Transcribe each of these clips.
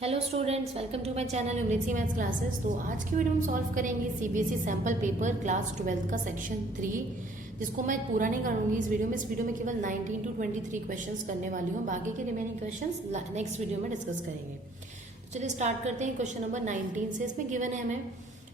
Hello students, welcome to my channel Amriti maths classes. तो आज की वीडियो में सॉल्व करेंगे सीबीएसई सैम्पल पेपर क्लास 12 का सेक्शन 3, जिसको मैं पूरा नहीं करूंगी इस वीडियो में केवल 19 to 23 क्वेश्चंस करने वाली हूँ। बाकी के रिमेनिंग क्वेश्चंस नेक्स्ट वीडियो में डिस्कस करेंगे। तो चलिए स्टार्ट करते हैं क्वेश्चन नंबर 19 से। इसमें गिवन है हमें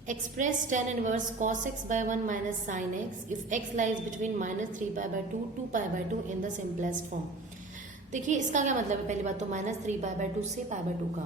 express tan inverse cos x by 1 minus sin x if x lies between -3π/2 2π/2 in the simplest form. देखिए इसका क्या मतलब है। पहली बात तो -3π/2 से π/2 का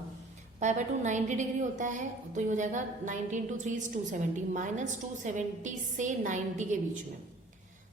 π/2 90 डिग्री होता है, तो ये हो जाएगा 90 इंटू 3 इज 270, -270 से 90 के बीच में,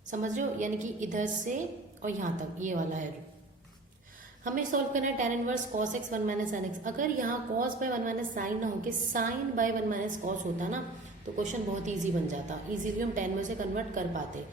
समझ रहे हो, यानी कि इधर से और यहाँ तक ये वाला है। हमें सॉल्व करना है tan inverse cos x 1 minus sin x। अगर यहाँ cos by 1 minus sin ना होके sin by 1 minus cos होता ना, तो क्वेश्चन बहुत इजी बन जाता, इजीली हम tan में से कन्वर्ट कर पाते।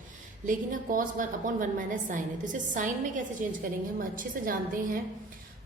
लेकिन यहाँ cos 1/1 minus sin है, तो इसे sin में कैसे चेंज करेंगे। हम अच्छे से जानते हैं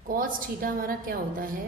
cos थीटा हमारा क्या होता है,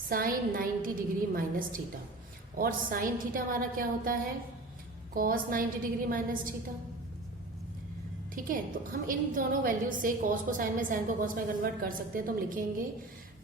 sin 90 डिग्री माइनस थीटा, और sin थीटा हमारा क्या होता है, cos 90 डिग्री माइनस थीटा। ठीक है, तो हम इन दोनों वैल्यूज से cos को sin में, sin को cos में कन्वर्ट कर सकते हैं। तो हम लिखेंगे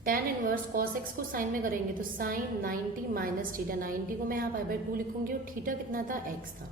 tan इनवर्स cos x को sin में करेंगे तो sin 90 माइनस थीटा, 90 को मैं यहाँ π/2 लिखूंगी और थीटा कितना था, x था,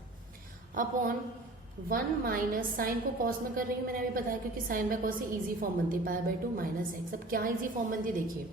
अपॉन 1 माइनस साइन को कॉस में कर रही हूँ, मैंने अभी बताया, क्योंकि साइन बाय कॉस से इजी फॉर्म बनती है π/2 माइनस एक्स। अब क्या इजी फॉर्म बनती है, देखिए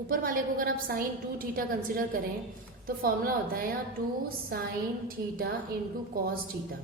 ऊपर वाले को अगर आप साइन 2 थीटा कंसिडर करें तो फॉर्मूला होता है यहाँ 2 sine theta into cos theta.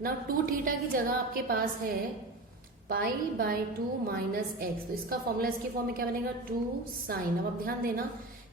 ना 2 थीटा की जगह आपके पास है π/2 माइनस एक्स, तो इसका फॉर्मूला इसकी फॉर्म में क्या बनेगा, 2 साइन। अब आप ध्यान देना,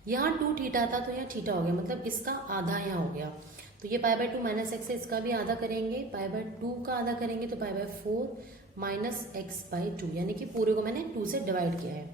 यहाँ 2 थीटा था तो यहाँ थीटा हो गया, मतलब इसका आधा यहाँ हो गया, तो ये π/2 माइनस एक्स है, इसका भी आधा करेंगे, π/2 का आधा करेंगे तो π/4 माइनस x/2, यानी कि पूरे को मैंने 2 से डिवाइड किया है।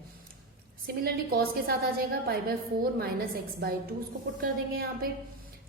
सिमिलरली कॉस के साथ आ जाएगा π/4 माइनस x/2, उसको पुट कर देंगे यहाँ पे,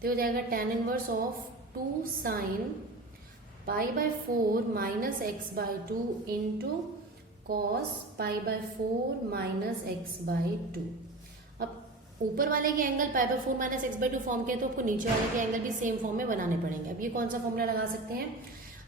तो हो जाएगा tan inverse of 2 sine π/4 minus x/2 into cos π/4 minus x/2। अब ऊपर वाले के एंगल π/4 माइनस x/2 फॉर्म के, तो आपको नीचे वाले के एंगल भी सेम फॉर्म में बनाने पड़ेंगे। अब ये कौन सा फॉर्मूला लगा सकते हैं,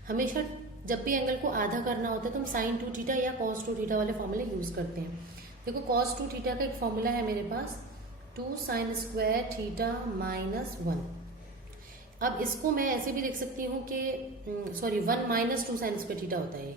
हमेशा जब भी एंगल को आधा करना होता है तो हम sin 2 थीटा या cos 2 थीटा वाले फॉर्मूले यूज करते हैं। देखो cos 2 थीटा का एक फॉर्मूला है मेरे पास, 2 sin स्क्वायर थीटा माइनस 1। अब इसको मैं ऐसे भी लिख सकती हूँ कि 1 माइनस 2 sin स्क्वायर थीटा होता है,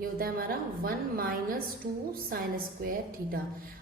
ये होता है हमारा 1 माइनस 2 साइन स्क्वायर थीटा।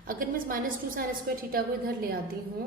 अगर मैं इस -2 साइन स्क्वायर थीटा को इधर ले आती हूँ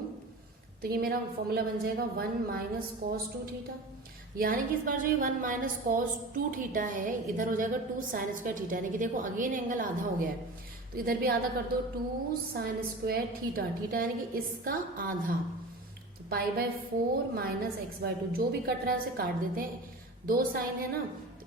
तो ये मेरा फॉर्मूला बन जाएगा 1 माइनस कॉस 2 थीटा, यानी कि इस बार जो ये 1 माइनस कॉस 2 थीटा है इधर हो जाएगा 2 साइन स्क्वायर थीटा, यानी कि देखो अगेन एंगल आधा हो गया है, तो इधर भी आधा कर दो, 2 साइन स्क्वायर थीटा, थीटा यानी कि इसका आधा, तो π/4 माइनस x/2, जो भी कट रहा है उसे काट देते हैं, 2 साइन है ना,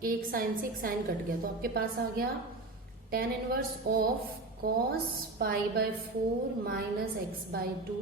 एक साइन से एक साइन कट गया, तो आपके पास आ गया tan inverse of cos π/4 minus x/2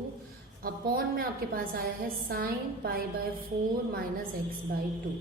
upon में आपके पास आया है sin π/4 माइनस x/2।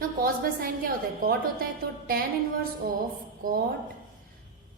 ना cos बाय साइन क्या होता है, cot होता है, तो tan inverse of cot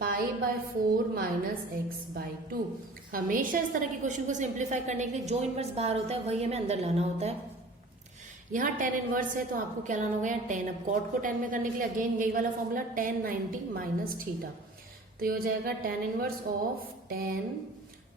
π/4 minus x/2। हमेशा इस तरह के क्वेश्चन को सिंप्लीफाई करने के लिए जो इनवर्स बाहर होता है वही हमें अंदर लाना होता है। यहाँ tan इनवर्स है तो आपको क्या लाना होगा, यहाँ tan। अब cot को tan में करने के लिए अगेन यही वाला फॉर्मूला tan 90 माइनस थीटा, तो ये हो जाएगा tan इनवर्स ऑफ tan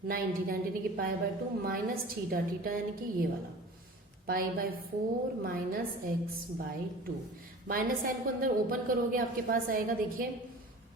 90 यानी कि π/2 माइनस थीटा, थीटा यानी कि ये वाला π/4 माइनस x/2। माइनस साइन को अंदर ओपन करोगे आपके पास आएगा, देखिए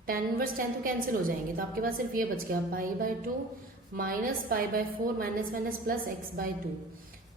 tan इनवर्स tan तो कैंसिल हो जाएंगे, तो आपके पास सिर्फ ये बच गया π/2 minus π/4 minus minus plus x/2।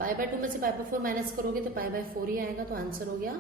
π/2 में से π/4 माइनस करोगे तो π/4 ही आएगा, तो आंसर हो गया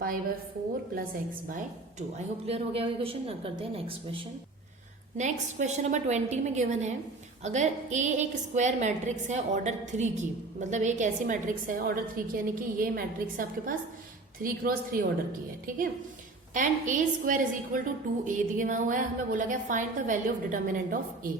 π/4 plus x/2। I hope clear हो गया क्वेश्चन। करते हैं next question. Next question number 20 में गिवन है, अगर A एक स्क्वायर मैट्रिक्स है ऑर्डर 3 की, मतलब एक ऐसी मैट्रिक्स है ऑर्डर 3 की, यानी कि ये मैट्रिक्स आपके पास 3x3 ऑर्डर की है, ठीक है, and A square is equal to 2A दिया हुआ है, हमें बोला गया find the value of determinant of A।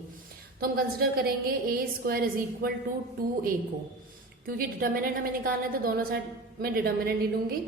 तो हम कंसिडर करेंगे A square is equal to 2A को, क्योंकि डिटर्मिनेंट हमें निकालना है तो दोनों साइड में डिटर्मिनेंट ही लूंगी,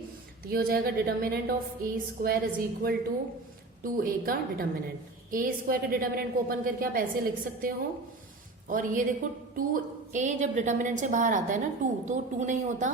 तो ये हो जाएगा determinant of A square is equal to 2A का डिटर्मिनेंट। A स्क्वायर के डिटर्मिनेंट को ओपन करके आप ऐसे लिख सकते हो, और ये देखो 2A जब डिटर्मिनेंट से बाहर आता है ना 2, तो 2 नहीं होता,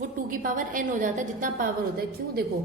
वो 2 की पावर n हो जाता है, जितना पावर होता है। क्यों, देखो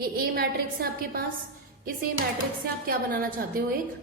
ये A मैट्रिक्स है आपके पास, इस A मैट्रिक्स से आप क्या बनाना चाहते हो, एक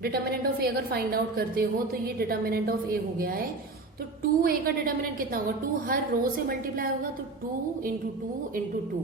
डिटर्मिनेंट ऑफ ए अगर फाइंड आउट करते हो तो ये डिटर्मिनेंट ऑफ ए हो गया है। तो 2a का डिटर्मिनेंट कितना होगा, 2 हर रो से मल्टीप्लाई होगा तो 2 इंटू 2 इंटू 2,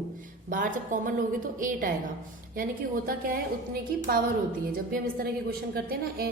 बाहर जब कॉमन लोगे तो 8 आएगा। यानी कि होता क्या है, उतने की पावर होती है। जब भी हम इस तरह के क्वेश्चन करते हैं ना,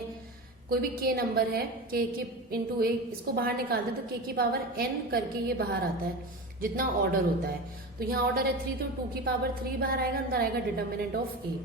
कोई भी k नंबर है, k के इंटू ए, इसको बाहर निकालते हैं तो k की पावर n करके ये बाहर आता है, जितना ऑर्डर होता है। तो यहाँ ऑर्डर है 3, तो 2 की पावर 3 बाहर आएगा, अंदर आएगा determinant of A.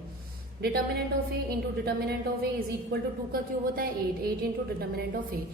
Determinant of A into determinant of A is equal to 2 का क्यूब होता है 8, 8 इंटू डिटर्मिनेंट ऑफ ए।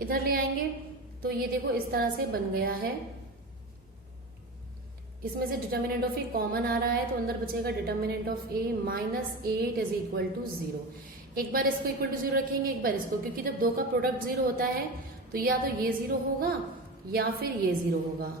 इधर ले आएंगे तो ये देखो इस तरह से बन गया है। इसमें से डिटर्मिनेंट ऑफ ए कॉमन आ रहा है तो अंदर बचेगा determinant of A minus 8 is equal to 0। एक बार इसको इक्वल टू 0 रखेंगे, एक बार इसको, क्योंकि जब दो का प्रोडक्ट 0 होता है तो या तो ये 0 होगा या फिर ये 0 होगा।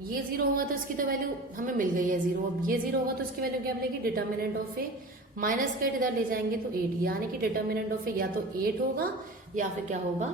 ये 0 होगा तो इसकी तो वैल्यू हमें मिल गई है 0। अब ये 0 होगा तो इसकी वैल्यू क्या मिलेगी, डिटर्मिनेंट ऑफ ए माइनस का 8 इधर ले जाएंगे तो 8, यानी कि डिटर्मिनेंट ऑफ ए या तो 8 होगा या फिर क्या होगा,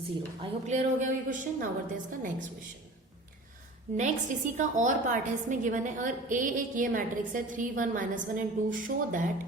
0। आई होप क्लियर हो गया ये क्वेश्चन। नाउ करते हैं इसका नेक्स्ट क्वेश्चन। नेक्स्ट इसी का और पार्ट है, इसमें गिवन है अगर ए एक ये मैट्रिक्स है 3 1 -1 and 2 show that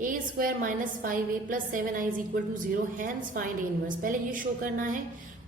a square minus 5a plus 7i is equal to 0, hence find A inverse. पहले ये शो करना है,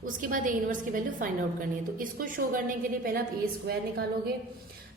उसके बाद ए इनवर्स की वैल्यू फाइंड आउट करनी है। तो इसको शो करने के लिए पहले आप ए स्क्वायर निकालोगे।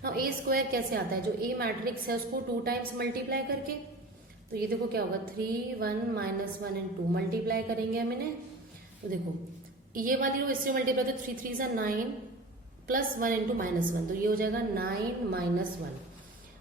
नाउ ए स्क्वायर कैसे आता है, जो ए मैट्रिक्स है उसको 2 टाइम्स मल्टीप्लाई करके। तो ये देखो क्या होगा, 3 1 -1 एंड 2 मल्टीप्लाई करेंगे हम इन्हें। तो देखो ये वाली रो इससे मल्टीप्लाई, तो 3 3 सा 9 प्लस 1 इंटू -1, तो ये हो जाएगा 9 -1।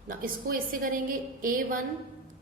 ना इसको इससे करेंगे a1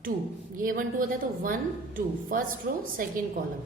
2, ये a1 2 होता है तो 1 2 first row second column,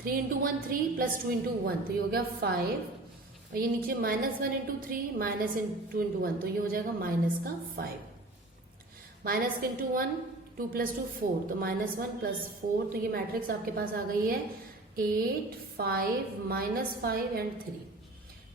3 into 1 3 plus 2 into 1 तो ये हो गया 5, और ये नीचे -1 इंटू 3 माइनस 2 इंटू 1 तो ये हो जाएगा माइनस का 5, माइनस इंटू 1 2 प्लस 2 4 तो -1 प्लस 4, तो ये मैट्रिक्स आपके पास आ गई है 8 5 -5 एंड 3।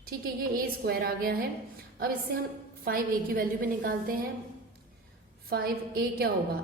ठीक है, ये ए स्क्वायर आ गया है। अब इससे हम 5a की वैल्यू भी निकालते हैं। 5a क्या होगा,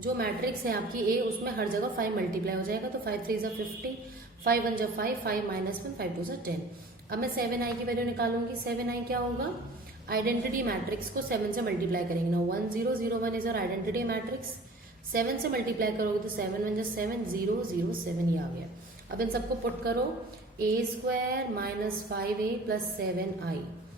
जो मैट्रिक्स है आपकी ए उसमें हर जगह 5 मल्टीप्लाई हो जाएगा, तो 5 3 50, 5 1 5, 5 -1 5 2 10। अब मैं 7i की वैल्यू निकालूंगी। 7i क्या होगा, आइडेंटिटी मैट्रिक्स को 7 से मल्टीप्लाई करेंगे ना, 1 0 0 1 इज आवर आइडेंटिटी मैट्रिक्स। 7 से मल्टीप्लाई करोगे तो 7 1 7 0 0 7 ये आ गया। अब इन सबको पुट करो, a square minus 5a plus 7i,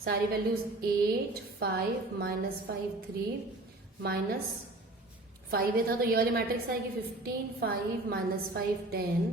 सारी वैल्यूज 8 5 -5 3 माइनस 5a था तो ये वाली मैट्रिक्स आएगी 15 5 -5 10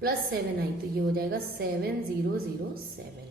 प्लस 7i, तो ये हो जाएगा 7 0 0 7।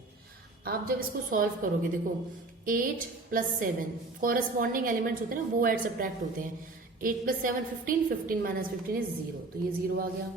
आप जब इसको सॉल्व करोगे देखो 8 प्लस 7 कॉरेस्पॉन्डिंग एलिमेंट्स होते हैं ना, वो ऐड सब्ट्रैक्ट होते हैं। 8 प्लस 7 15, 15 माइनस 15 इज 0, तो ये 0 आ गया।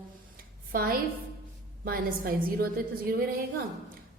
5 -5 0 होता है तो 0 ही रहेगा,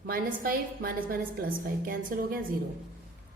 -5 माइनस प्लस 5 कैंसिल हो गया 0,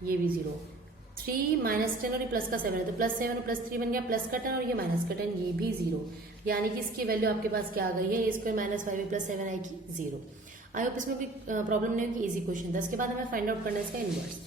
ये भी 0। 3 -10 और ये प्लस का 7 है तो प्लस 7 और प्लस 3 बन गया प्लस का 10 और ये माइनस का 10, ये भी 0, यानी कि इसकी वैल्यू आपके पास क्या आ गई है, ए स्क्वायर -5a प्लस 7i की 0। आई होप इसमें भी प्रॉब्लम नहीं होगी, इजी क्वेश्चन था। इसके बाद हमें फाइंड आउट करना है इसका इनवर्स।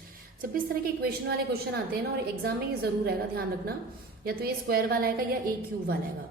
जब भी इस तरह के इक्वेशन वाले क्वेश्चन आते हैं ना, और एग्जाम में ये जरूर आएगा, ध्यान रखना, या तो ए स्क्वायर वाला आएगा या ए क्यूब वाला आएगा।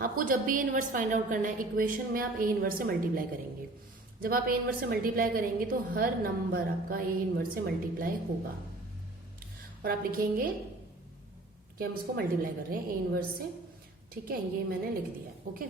आपको जब भी ए इनवर्स फाइंड आउट करना है, इक्वेशन में आप ए इनवर्स से मल्टीप्लाई करेंगे। जब आप ए इनवर्स से मल्टीप्लाई करेंगे तो हर नंबर आपका ए इनवर्स से मल्टीप्लाई होगा, और आप लिखेंगे कि हम इसको मल्टीप्लाई कर रहे हैं ए इनवर्स से। ठीक है, ये मैंने लिख दिया। ओके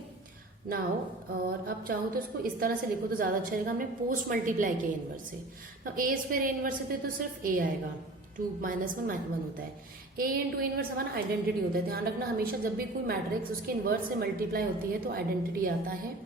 नाउ, और आप चाहो तो इसको इस तरह से लिखो तो ज्यादा अच्छा रहेगा। हमने पोस्ट मल्टीप्लाई किया इनवर्स से, now A square A inverse से तो सिर्फ ए आएगा, 2 -1 -1 होता है। ए इंटू इनवर्स हमारा आइडेंटिटी होता है। ध्यान रखना, हमेशा जब भी कोई मैट्रिक्स उसके इनवर्स से मल्टीप्लाई होती है तो आइडेंटिटी आता है,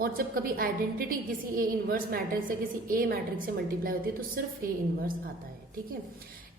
और जब कभी आइडेंटिटी किसी ए इनवर्स मैट्रिक्स से किसी ए मैट्रिक्स से मल्टीप्लाई होती है तो सिर्फ ए इनवर्स आता है। ठीक है,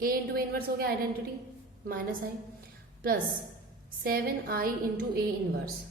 ए इंटू इनवर्स हो गया identity -i plus 7i into A inverse,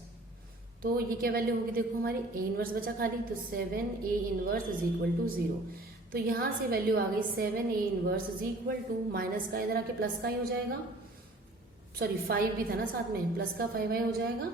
तो ये क्या वैल्यू होगी, देखो हमारी ए इनवर्स बचा खाली, तो 7a inverse is equal to 0। तो यहां से वैल्यू आ गई 7a inverse is equal to, minus का इधर आके प्लस का ही हो जाएगा, सॉरी 5 भी था ना साथ में, प्लस का 5i हो जाएगा,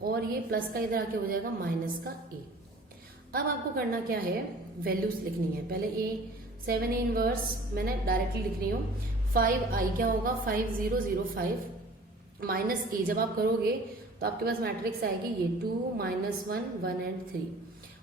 और ये प्लस का इधर आके हो जाएगा माइनस का a। अब आपको करना क्या है, वैल्यूज लिखनी है। पहले a 7a इनवर्स मैंने डायरेक्टली लिख रही हूँ। 5i क्या होगा, 5005 माइनस a, जब आप करोगे तो आपके पास मैट्रिक्स आएगी ये 2 -1 1 एंड 3,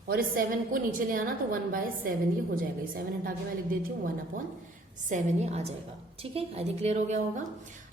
और इस 7 को नीचे ले आना तो 1/7 ये हो जाएगा। 7 हटा के मैं लिख देती हूँ 1/7 ये आ जाएगा। ठीक है, आई थिंक क्लियर हो गया होगा।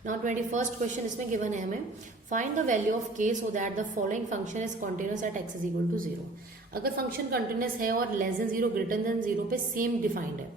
नाउ 21st क्वेश्चन इसमें गिवन है हमें, find the value of K so that the following function is continuous at x is equal to 0। अगर फंक्शन कंटिन्यूस है और लेस देन 0 ग्रेटर देन 0 पे सेम डिफाइंड है,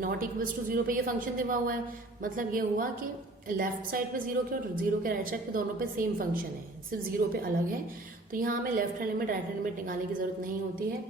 नॉट इक्वल्स टू 0 पे ये फंक्शन दिया हुआ है, मतलब ये हुआ कि लेफ्ट साइड पे 0 के और 0 के राइट साइड पे दोनों पे सेम फंक्शन है, सिर्फ 0 पे अलग है, तो यहाँ हमें left hand limit right hand limit निकालने की जरूरत नहीं होती है।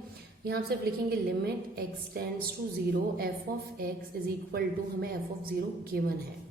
यहाँ हम सिर्फ लिखेंगे limit x tends to 0 f of x is equal to, हमें एफ ऑफ 0 गिवन है,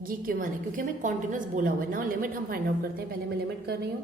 ये गिवन है क्योंकि हमें कॉन्टिन्यूस बोला हुआ है ना। लिमिट हम फाइंड आउट करते हैं, पहले मैं लिमिट कर रही हूँ।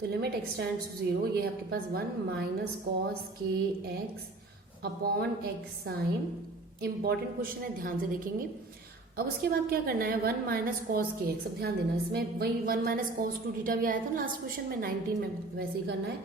तो लिमिट एक्स टेंड्स टू 0, ये आपके पास 1 minus cos k x upon x sine, important question है, ध्यान से देखेंगे। अब उसके बाद क्या करना है, 1 माइनस कॉस के एक्स, अब ध्यान देना इसमें वही 1 माइनस कॉस टू थीटा भी आया था लास्ट क्वेश्चन में 19 में, वैसे ही करना है।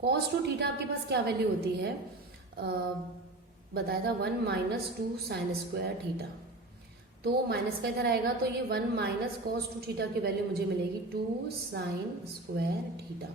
कॉस टू थीटा आपके पास क्या वैल्यू होती है, बताया था 1 माइनस 2 साइन स्क्वायर थीटा, तो माइनस का इधर आएगा, तो ये 1 माइनस कॉस टू थीटा की वैल्यू मुझे मिलेगी 2 साइन स्क्वायर थीटा।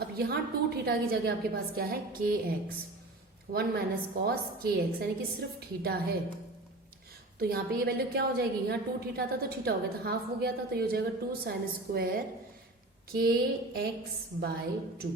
अब यहाँ 2 थीटा की जगह आपके पास क्या है, के x, 1 minus cos k x यानी कि सिर्फ थीटा है, तो यहाँ पे ये वैल्यू क्या हो जाएगी, यहाँ 2 थीटा था तो थीटा हो गया था, हाफ हो गया था, तो ये हो जाएगा 2 sine square k x by 2,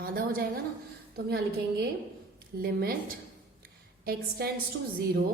आधा हो जाएगा ना। तो हम यहाँ लिखेंगे limit x tends to 0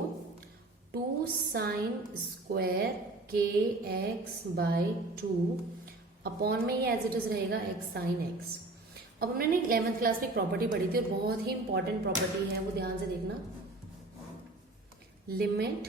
2 sine square k x by 2 upon में ये एज इट इज रहेगा एक्स साइन एक्स। अब हमने 11th क्लास में एक प्रॉपर्टी पढ़ी थी और बहुत ही इंपॉर्टेंट प्रॉपर्टी है, वो ध्यान से देखना। Limit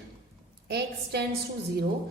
x tends to 0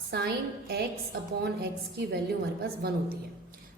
sine x upon x की वैल्यू हमारे पास 1 होती है,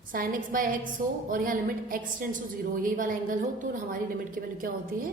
साइन एक्स बाय एक्स हो और यहाँ लिमिट एक्स टेंड्स टू 0 यही वाला एंगल हो, तो हमारी लिमिट की वैल्यू क्या होती है,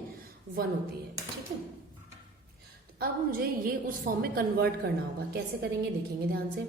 1 होती है, ठीक है। तो अब मुझे ये उस फॉर्म में कन्वर्ट करना होगा, कैसे करेंगे देखेंगे ध्यान से।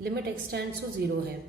लिमिट एक्स टेंड्स टू 0 है,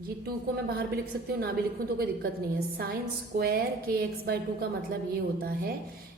ये 2 को मैं बाहर भी लिख सकती हूँ, ना भी लिखूं तो कोई दिक्कत नहीं है। Sign square k x by 2 का मतलब ये होता है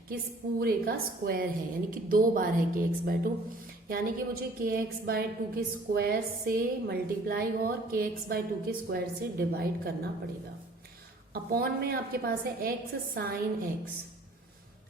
कि इस पूरे का स्क्वायर है, यानी कि 2 बार है के एक्स बाय 2, यानी कि मुझे के एक्स बाय 2 के स्क्वायर से मल्टीप्लाई और के एक्स बाय 2 के स्क्वायर से डिवाइड करना पड़ेगा। अपॉन में आपके पास है एक्स साइन एक्स,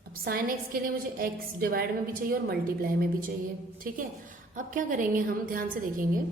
अब साइन एक्स के लिए मुझे एक्स डिवाइड में भी चाहिए और मल्टीप्लाई में भी चाहिए, ठीक है। अब क्या करेंगे हम, ध्यान से देखेंगे,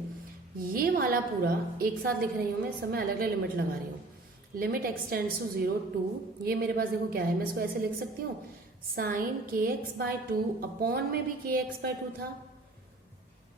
ये वाला पूरा एक साथ लिख रही हूँ मैं, सब मैं अलग अलग लिमिट लगा रही हूँ। लिमिट एक्स टेंड्स टू 0 2, ये मेरे पास देखो क्या है, मैं इसको ऐसे लिख सकती हूँ, साइन के एक्स बाय 2 अपॉन में भी के एक्स बाय 2 था,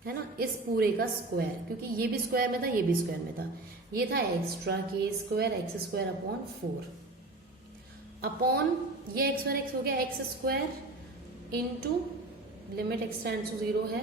है ना, इस पूरे का स्क्वायर, क्योंकि ये भी स्क्वायर में था ये भी स्क्वायर में था, ये था extra k square x square upon 4 upon ये एक्स स्क्वायर एक्स हो गया x square into limit x tends to 0 है,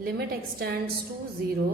limit x tends to 0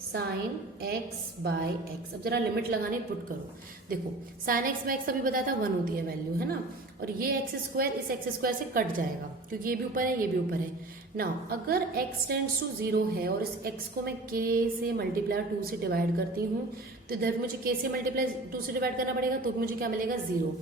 sine x by x. अब जरा लिमिट लगाने पुट करो, देखो साइन एक्स बाय एक्स अभी बताया था 1 होती है वैल्यू, है ना, और ये एक्स स्क्वायर इस एक्स स्क्वायर से कट जाएगा क्योंकि ये भी ऊपर है ये भी ऊपर है ना। अगर एक्स टेंड्स टू 0 है और इस एक्स को मैं के से मल्टीप्लाई 2 से डिवाइड करती हूँ, तो इधर मुझे के से मल्टीप्लाई 2 से डिवाइड करना पड़ेगा, तो मुझे क्या मिलेगा 0,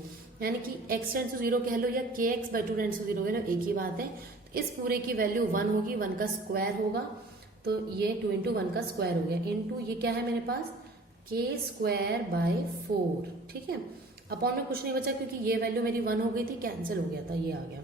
यानी कि एक्स टेंड्स टू 0 कह लो या के एक्स बाय 2 टेंड्स टू 0 कह लो, एक ही बात है। तो इस पूरे की वैल्यू 1 होगी, 1 का स्क्वायर होगा, तो ये 2 इंटू 1 का स्क्वायर हो गया, इंटू ये क्या है मेरे पास के स्क्वायर बाय 4, ठीक है। अपॉन में कुछ नहीं बचा क्योंकि ये वैल्यू मेरी 1 हो गई थी, कैंसिल हो गया था, ये आ गया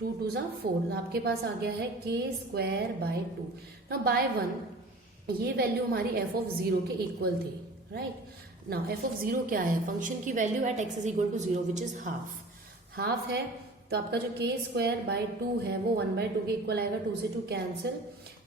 2 2 जा 4, आपके पास आ गया है के स्क्वायर बाय 2। ना बाय 1 ये वैल्यू हमारी एफ ऑफ 0 के इक्वल थी, राइट। ना एफ ऑफ 0 क्या है, फंक्शन की value at x is equal to 0 which is half है, तो आपका जो के स्क्वायर बाय 2 है वो 1 बाय 2 के इक्वल आएगा, 2 से 2 कैंसिल,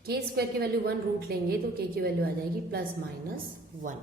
के स्क्वायर की वैल्यू 1 रूट लेंगे तो के की वैल्यू आ जाएगी plus minus 1।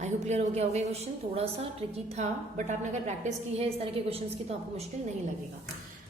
I hope clear हो गया होगा। क्वेश्चन थोड़ा सा ट्रिकी था, बट आपने अगर प्रैक्टिस की है इस तरह के क्वेश्चंस की तो आपको मुश्किल नहीं लगेगा।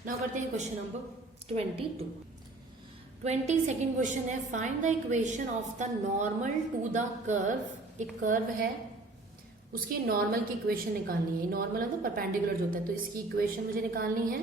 नाउ करते हैं क्वेश्चन नंबर 22। 22nd क्वेश्चन है, find the equation of the normal to the curve. एक कर्व है उसकी नॉर्मल की इक्वेशन निकालनी है, नॉर्मल मतलब परपेंडिकुलर जो होता है, तो इसकी इक्वेशन मुझे निकालनी है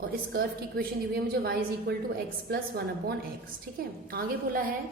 और इस कर्व की इक्वेशन दी हुई है मुझे y is equal to x plus 1 upon x, ठीक है। आगे बोला है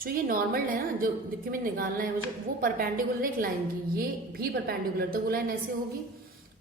जो ये नॉर्मल है ना, जो डॉक्यूमेंट निकालना है मुझे, वो परपेंडिकुलर एक लाइन की, ये भी परपेंडिकुलर, तो वो लाइन ऐसे होगी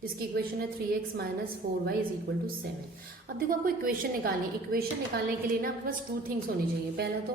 जिसकी इक्वेशन है 3x minus 4y is equal to 7। अब देखो आपको इक्वेशन निकालनी है, इक्वेशन निकालने के लिए ना आपके पास 2 थिंग्स होनी चाहिए। पहला तो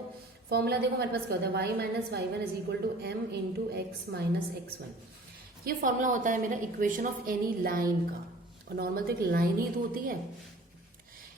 फॉर्मूला देखो मेरे पास क्या होता है, y minus y1 is equal to m into x minus x1। ये फॉर्मूला होता है मेरा इक्वेशन ऑफ एनी लाइन का, और नॉर्मल तो एक लाइन ही तो होती है।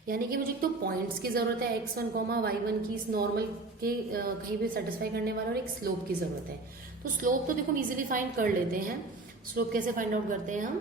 यानी कि मुझे एक तो पॉइंट्स की जरूरत है x1 y1 की, इस नॉर्मल के कहीं भी सेटिस्फाई करने वाला, और एक स्लोप की जरूरत है। तो स्लोप तो देखो हम इजीली फाइंड कर लेते हैं। स्लोप कैसे फाइंड आउट करते हैं हम,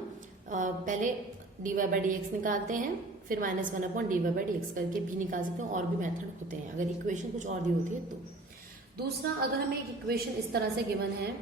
पहले dy/dx निकालते हैं, फिर -1/dy/dx करके भी निकाल सकते हैं, और भी मेथड होते हैं अगर इक्वेशन कुछ और दी होती है तो। दूसरा, अगर हमें एक इक्वेशन इस तरह से गिवन है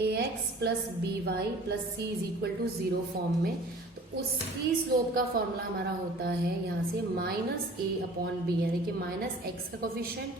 ax plus by plus c is equal to 0 form में, तो उसकी स्लोप का फॉर्मूला हमारा होता है यहाँ से -a/b, यानी कि -x का कोफिशिएंट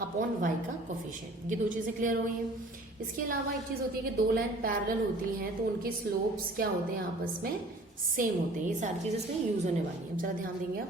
अपॉन y का कोफिशिएंट। ये दो चीजें क्लियर हो गई हैं। इसके अलावा एक चीज होती है कि दो लाइन पैरेलल होती हैं तो उनके स्लोप्स क्या होते हैं, आपस में सेम होते हैं। ये सारी चीजें इसमें यूज होने वाली है, जरा ध्यान देंगे आप।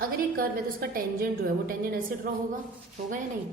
अगर ये कर्व है तो उसका टेंजेंट जो है वो टेंजेंट ऐसे ड्रॉ होगा या नहीं।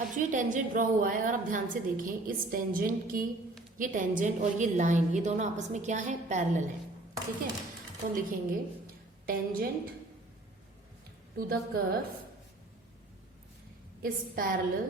अब जो ये टेंजेंट ड्रॉ हुआ है, अगर आप ध्यान से देखें, इस टेंजेंट की, ये टेंजेंट और ये लाइन, ये दोनों आपस में क्या है, पैरेलल है। ठीक है, तो हम लिखेंगे tangent to the curve is parallel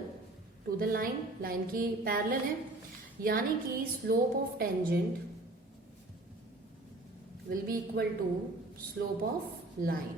to the line, line की पैरेलल है, यानी कि slope of tangent will be equal to slope of line,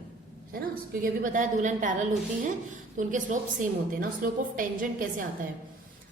है ना, क्योंकि अभी बताया दो लाइन पैरेलल होती हैं तो उनके स्लोप सेम होते हैं ना। स्लोप ऑफ टेंजेंट कैसे आता है,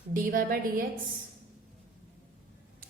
dy/dx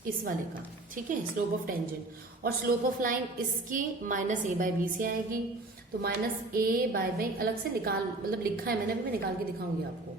इस वाले का, ठीक है, स्लोप ऑफ टेंजेंट, और स्लोप ऑफ लाइन इसकी -a/b से आएगी। तो -a/b अलग से निकाल, मतलब लिखा है मैंने, अभी मैं निकाल के दिखाऊंगी आपको।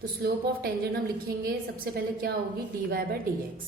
तो स्लोप ऑफ टेंजेंट हम लिखेंगे, सबसे पहले क्या होगी, dy/dx।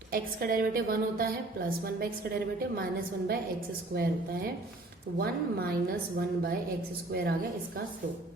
तो x का डेरिवेटिव 1 होता है, प्लस 1/x का डेरिवेटिव -1/x² होता है, तो 1 - 1/x² आ गया इसका स्लोप।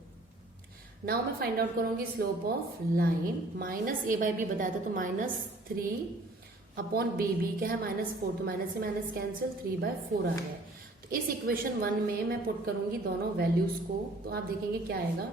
नाउ मैं फाइंड आउट करूंगी स्लोप ऑफ लाइन, -a/b बताया था, तो -3/b क्या है, -4, तो माइनस से माइनस कैंसिल, 3/4 आ गया। तो इस इक्वेशन 1 में मैं पुट करूंगी दोनों वैल्यूज को, तो आप देखेंगे क्या आएगा,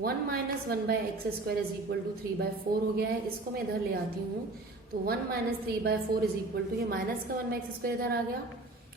1 - 1/x² इज इक्वल टू 3/4 हो गया है। इसको मैं इधर ले आती हूँ, तो 1 - 3/4 इज इक्वल टू, ये माइनस का 1/x² इधर आ गया,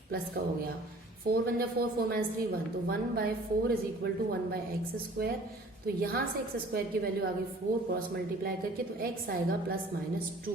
प्लस का हो गया, 4 × 1 4, 4 - 3 1, तो 1/4 इज इक्वल टू 1/x²। तो यहाँ से x² की वैल्यू आ गई 4, क्रॉस मल्टीप्लाई करके, तो x आएगा +-2।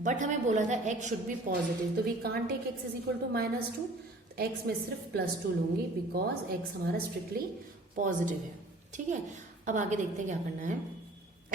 बट हमें बोला था x शुड बी पॉजिटिव, तो we can't take x is equal to -2, तो x में सिर्फ +2 लूंगी, बिकॉज x हमारा स्ट्रिक्टली पॉजिटिव है। ठीक है, अब आगे देखते हैं क्या करना है।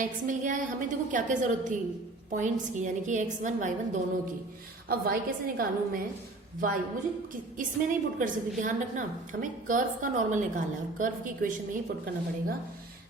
x मिल गया है हमें, देखो क्या क्या जरूरत थी, पॉइंट्स की, यानी कि x1 y1 दोनों की। अब y कैसे निकालूं मैं, y मुझे इसमें नहीं पुट कर सकती, ध्यान रखना, हमें कर्व का नॉर्मल निकालना है और कर्व की इक्वेशन में ही पुट करना पड़ेगा।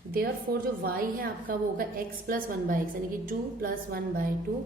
देयरफॉर जो y है आपका वो होगा x + 1/x, यानी कि 2 + 1/2,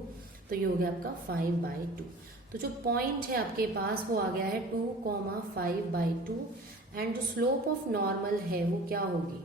तो ये हो गया आपका 5/2। तो जो पॉइंट है आपके पास वो आ गया है 2, 5/2, एंड जो स्लोप ऑफ नॉर्मल है वो क्या होगी,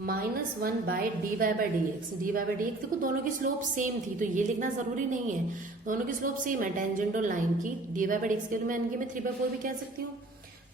-1/dy/dx। dy/dx देखो दोनों की स्लोप सेम थी, तो ये लिखना जरूरी नहीं है, दोनों की स्लोप सेम है टेंजेंट और लाइन की। dy/dx के लिए मैं 3/4 भी कह सकती हूँ,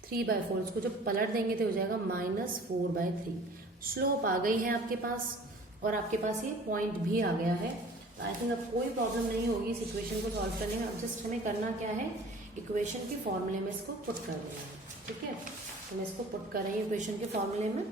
3/4, उसको जब पलट देंगे तो हो जाएगा -4/3। स्लोप आ गई है आपके पास, और आपके पास ये पॉइंट भी आ गया है। आई थिंक अब कोई प्रॉब्लम नहीं होगी इस इक्वेशन को सॉल्व करने में। अब जस्ट हमें करना क्या है, इक्वेशन के फॉर्मूले में इसको पुट कर देना है। ठीक है, तो मैं इसको पुट कर रही हूँ इक्वेशन के फॉर्मूले में।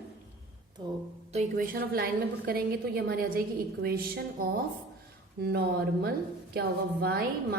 तो इक्वेशन ऑफ लाइन में पुट करेंगे तो ये हमारी आ जाएगी इक्वेशन ऑफ नॉर्मल, क्या होगा, y -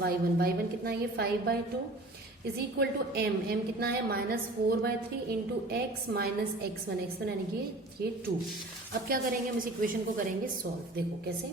y1 कितना है, ये 5/2 इज इक्वल टू m कितना है, -4/3 इंटू x - x1 यानी कि ये 2। अब क्या करेंगे, हम इस इक्वेशन को करेंगे सॉल्व। देखो कैसे,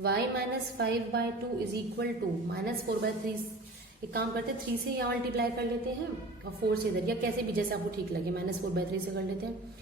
y - 5/2 इज इक्वल टू -4/3, एक काम करते हैं 3 से यहाँ मल्टीप्लाई कर लेते हैं और 4 से इधर, या कैसे भी जैसे आपको ठीक लगे, -4/3 से कर लेते हैं,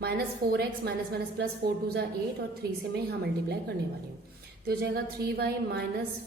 -4x - +4 2 = 8, और 3 से मैं यहाँ मल्टीप्लाई करने वाली हूँ, तो हो जाएगा 3y -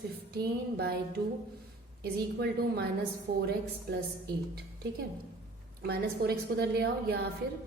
15/2 is equal to -4x + 8। ठीक है, -4x को उधर ले आओ, या फिर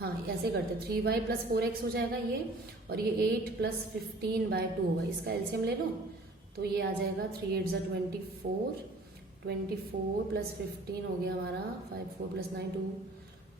हाँ ऐसे करते, 3y + 4x हो जाएगा ये, और ये 8 + 15/2 होगा, इसका एलसीएम ले लो, तो ये आ जाएगा 3 8 = 24, 24 + 15 हो गया हमारा 5 4 + 9 2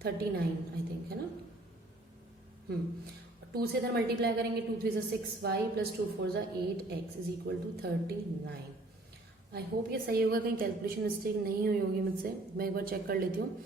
39 आई थिंक, है ना। 2 से इधर मल्टीप्लाई करेंगे, 2 3 = 6, y + 2 4 = 8x is equal to 39। I hope ये सही होगा, कहीं कैलकुलेशन मिस्टेक नहीं हुई होगी मुझसे, मैं एक बार चेक कर लेती हूँ।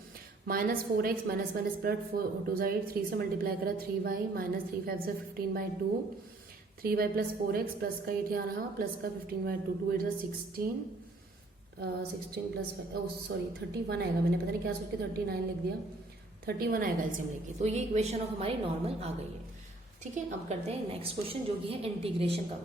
-4x - +4 2 = 8, 3 से मल्टीप्लाई करा 3y -3 5 = 15/2, 3y + 4x, प्लस का 8 यहाँ रहा, प्लस का 15/2, 2 8 = 16, 16 प्लस सॉरी 31 आएगा, मैंने पता नहीं क्या सोच के 39 लिख दिया, 31 आएगा एलसीएम लेके। तो ये इक्वेशन ऑफ हमारी नॉर्मल आ गई है। ठीक है, अब करते हैं नेक्स्ट क्वेश्चन जो कि है इंटीग्रेशन का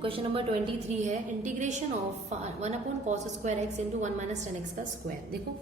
क्वेश्चन नंबर 23 है integration of 1/cos² x into 1 - tan x का स्क्वायर। देखो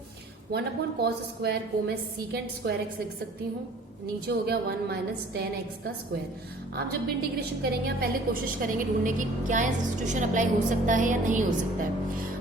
1/cos² को मैं sec² x लिख सकती हूँ, नीचे हो गया 1 - tan x का स्क्वायर। आप जब भी इंटीग्रेशन करेंगे आप पहले कोशिश करेंगे ढूंढने की क्या ये सब्स्टिट्यूशन अप्लाई हो सकता है या नहीं हो सकता है।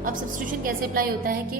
अब सब्स्टिट्यूशन कैसे अप्लाई होता है कि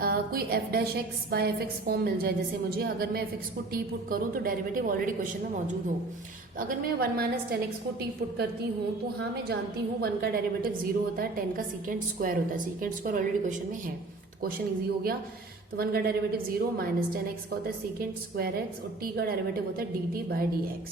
कोई f' बाय fx फॉर्म मिल जाए, जैसे मुझे अगर मैं fx को t पुट करूं तो डेरिवेटिव ऑलरेडी क्वेश्चन में मौजूद हो, तो अगर मैं 1 - tan x को t पुट करती हूं तो हाँ मैं जानती हूँ 1 का डेरिवेटिव 0 होता है, 10 का सेकेंड स्क्वायर होता है, सेकेंड स्क्वायर ऑलरेडी क्वेश्चन में है, तो क्वेश्चन ईजी हो गया। तो 1 का डेरिवेटिव 0 - tan x का होता है सेकेंड स्क्वायर x और t का डेरिवेटिव होता है dt बाय dx,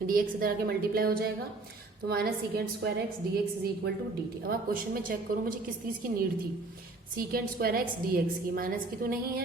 dx इधर आके मल्टीप्लाई हो जाएगा, तो minus second square x dx is equal to dt। अब आप क्वेश्चन में चेक करो मुझे किस चीज की नीड थी, सेकेंड स्क्वायर एक्स dx की, माइनस की तो नहीं है,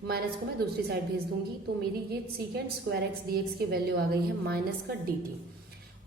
तो माइनस को मैं दूसरी साइड भेज दूंगी, तो मेरी ये सेकेंड स्क्वायर एक्स dx की वैल्यू आ गई है माइनस का dt।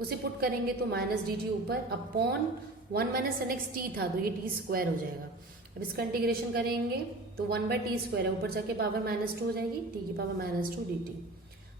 उसे पुट करेंगे तो माइनस dt ऊपर अपॉन 1 - tan x t था तो ये t स्क्वायर हो जाएगा। अब इसका इंटीग्रेशन करेंगे तो 1/t² है, ऊपर जाके पावर -2 हो जाएगी, t की पावर -2 dt,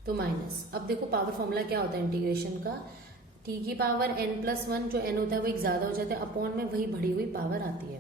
तो माइनस। अब देखो पावर फॉर्मूला क्या होता है इंटीग्रेशन का, t की पावर n+1, जो n होता है वो एक ज्यादा हो जाता है, अपॉन में वही बढ़ी हुई पावर आती है,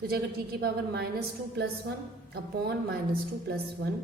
तो जगह t की पावर -2 + 1 अपॉन -2 + 1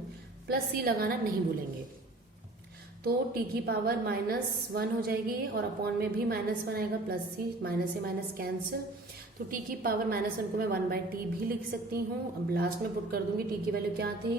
प्लस c लगाना नहीं भूलेंगे, तो t की पावर -1 हो जाएगी और अपॉन में भी -1 आएगा, प्लस c, माइनस से माइनस कैंसिल, तो t की पावर -1 को मैं 1/t भी लिख सकती हूँ। अब लास्ट में पुट कर दूंगी, t की वैल्यू क्या थी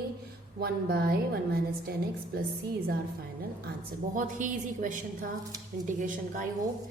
1/1 - tan x plus c is our final answer. बहुत ही इजी क्वेश्चन था इंटीग्रेशन का, आई होप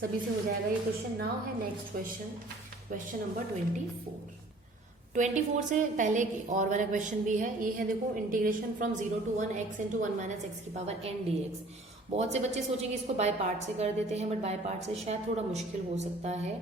सभी से हो जाएगा ये क्वेश्चन। नाउ है नेक्स्ट क्वेश्चन नंबर 24 से पहले एक और वाला क्वेश्चन भी है, ये है देखो integration from 0 to 1 x into 1 - x की पावर n dx। बहुत से बच्चे सोचेंगे इसको बाय पार्ट से कर देते हैं, बट बाय पार्ट से शायद थोड़ा मुश्किल हो सकता है।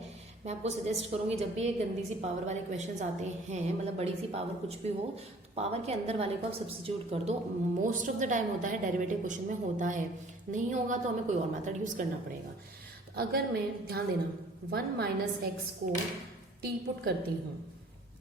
मैं आपको सजेस्ट करूंगी जब भी ये गंदी सी पावर वाले क्वेश्चंस आते हैं, मतलब बड़ी सी पावर कुछ भी हो, तो पावर के अंदर वाले को आप सब्स्टिट्यूट कर दो। मोस्ट ऑफ द टाइम होता है, डेरिवेटिव क्वेश्चन में होता है, नहीं होगा तो हमें कोई और मेथड यूज करना पड़ेगा। तो अगर मैं ध्यान देना 1 - x को t पुट करती हूँ,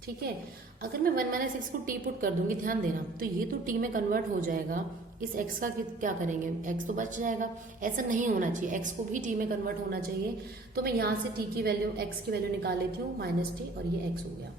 ठीक है, अगर मैं 1 - x को t पुट कर दूंगी, ध्यान देना, तो ये तो t में कन्वर्ट हो जाएगा, इस x का क्या करेंगे, x तो बच जाएगा, ऐसा नहीं होना चाहिए, x को भी t में कन्वर्ट होना चाहिए। तो मैं यहाँ से t की वैल्यू, x की वैल्यू निकाल लेती हूँ -t और ये x हो गया,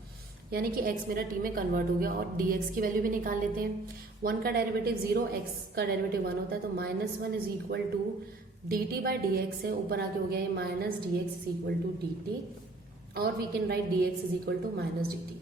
यानी कि x मेरा t में कन्वर्ट हो गया। और dx की वैल्यू भी निकाल लेते हैं, 1 का डेरिवेटिव 0, x का डेरिवेटिव 1 होता है, तो -1 is equal to dt by dx है, ऊपर आके हो गया ये -dx is equal to dt, और we can write dx is equal to -dt,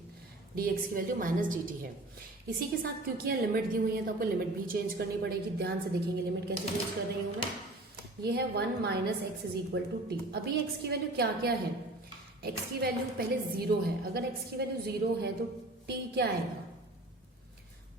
dx की वैल्यू -dt है। इसी के साथ क्योंकि यहाँ लिमिट दी हुई है तो आपको लिमिट भी चेंज करनी पड़ेगी, ध्यान से देखेंगे लिमिट कैसे चेंज कर रही हूँ मैं। ये है 1 - x is equal to t। अभी x की वैल्यू क्या क्या है, x की वैल्यू पहले 0 है, अगर x की वैल्यू 0 है तो t क्या आएगा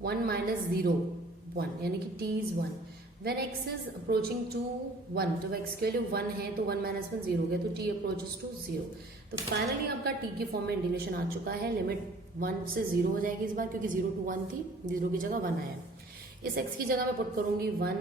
1 - 0 1, यानी कि t is 1। When x is approaching to 1, जब x की वैल्यू 1 है तो 1 - 1 0 हो गया, तो t अप्रोचेस टू 0। तो फाइनली आपका t की फॉर्म में इंटीग्रेशन आ चुका है, लिमिट 1 से 0 हो जाएगी इस बार, क्योंकि 0 to 1 थी, 0 की जगह 1 आया। इस x की जगह मैं पुट करूंगी 1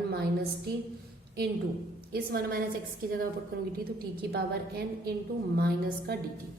- t इंटू इस 1 - x की जगह मैं पुट करूंगी t, तो t की पावर n इंटू माइनस का dt।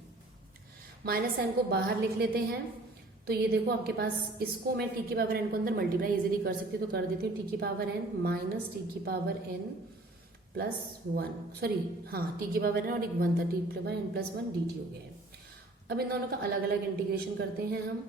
माइनस n को बाहर लिख लेते हैं, तो ये देखो आपके पास, इसको मैं t की पावर n को अंदर मल्टीप्लाई इजीली कर सकती हूँ, तो कर देती हूँ t की पावर n माइनस t की पावर n प्लस 1, सॉरी हाँ t की पावर n और एक 1 था, t की पावर n प्लस 1 dt हो गया है। अब इन दोनों का अलग अलग इंटीग्रेशन करते हैं हम,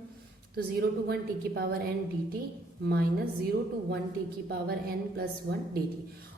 तो 0 to 1 t की power n dt minus 0 to 1 t की पावर n प्लस 1 dt।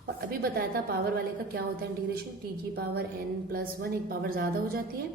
और अभी बताया था पावर वाले का क्या होता है इंटीग्रेशन, t की पावर n प्लस 1 एक पावर ज्यादा हो जाती है,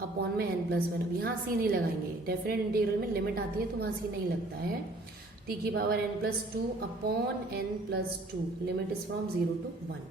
अपॉन में n प्लस 1। अब यहाँ सी नहीं लगाएंगे, डेफिनेट इंटीग्रल में लिमिट आती है तो वहाँ सी नहीं लगता है। t की power n plus 2 upon n plus 2, limit is from 0 to 1,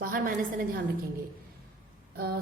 बाहर माइनस आने ध्यान रखेंगे,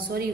सॉरी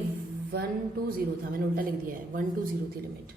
1 to 0 था, मैंने उल्टा लिख दिया है, 1 to 0 थी लिमिट,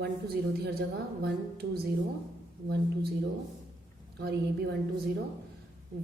1 to 0 थी हर जगह, 1 to 0 1 to 0, और ये भी 1 to 0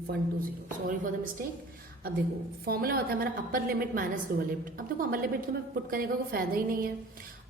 1 to 0, sorry for the mistake. अब देखो फॉर्मूला होता है हमारा upper limit minus lower limit. अब देखो अपर लिमिट तो मैं पुट करने का कोई फायदा ही नहीं है,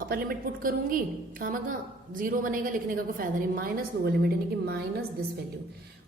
अपर लिमिट पुट करूंगी कहाँ का 0 बनेगा, लिखने का कोई फायदा नहीं, माइनस लोअर लिमिट यानी कि माइनस दिस वैल्यू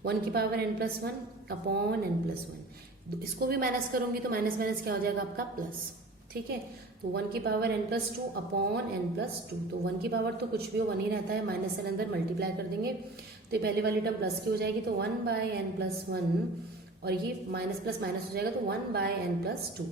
1 की power n plus 1 upon n plus 1, इसको भी माइनस करूंगी तो माइनस माइनस क्या हो जाएगा आपका प्लस, ठीक है। तो 1 की power n plus 2 upon n plus 2, तो 1 की पावर तो कुछ भी हो 1 ही रहता है, माइनस n अंदर मल्टीप्लाई कर देंगे तो ये पहले वाली टर्म प्लस की हो जाएगी, तो 1 बाय n प्लस 1 और ये माइनस प्लस माइनस हो जाएगा तो 1 बाय n प्लस 2।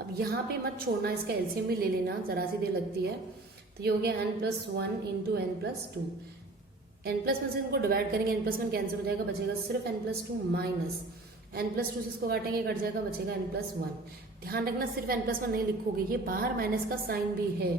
अब यहाँ पे मत छोड़ना, इसका एलसीएम भी ले लेना, जरा सी देर लगती है। तो ये हो गया n plus 1 into n plus 2, n plus 1 से इनको डिवाइड करेंगे, n प्लस 1 कैंसिल हो जाएगा, बचेगा सिर्फ n plus 2 minus n plus 2 से इसको काटेंगे कट जाएगा, बचेगा n प्लस 1। ध्यान रखना सिर्फ n प्लस 1 नहीं लिखोगे, ये बाहर माइनस का साइन भी है,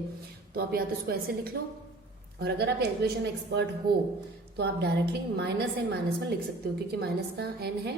तो आप या तो इसको ऐसे लिख लो, और अगर आप कैलकुलेशन में एक्सपर्ट हो तो आप डायरेक्टली माइनस n माइनस 1 लिख सकते हो, क्योंकि माइनस का n है,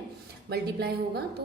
मल्टीप्लाई होगा तो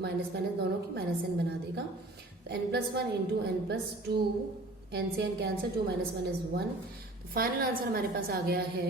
माइनस माइनस दोनों की माइनस n बना देगा। तो n plus 1 into n plus 2, n से n कैंसिल, जो माइनस 1 इज 1। तो फाइनल आंसर हमारे पास आ गया है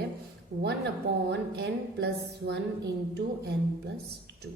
1 upon n plus 1 into n plus 2।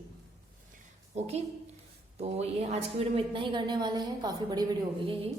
Okay, तो ये आज की वीडियो में इतना ही करने वाले हैं, काफ़ी बड़ी वीडियो हो गई है ये।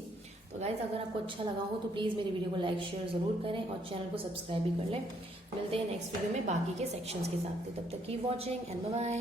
तो गाइस अगर आपको अच्छा लगा हो तो प्लीज़ मेरी वीडियो को लाइक शेयर ज़रूर करें और चैनल को सब्सक्राइब भी कर लें। मिलते हैं नेक्स्ट वीडियो में बाकी के सेक्शंस के साथ, तब तक keep watching and bye bye.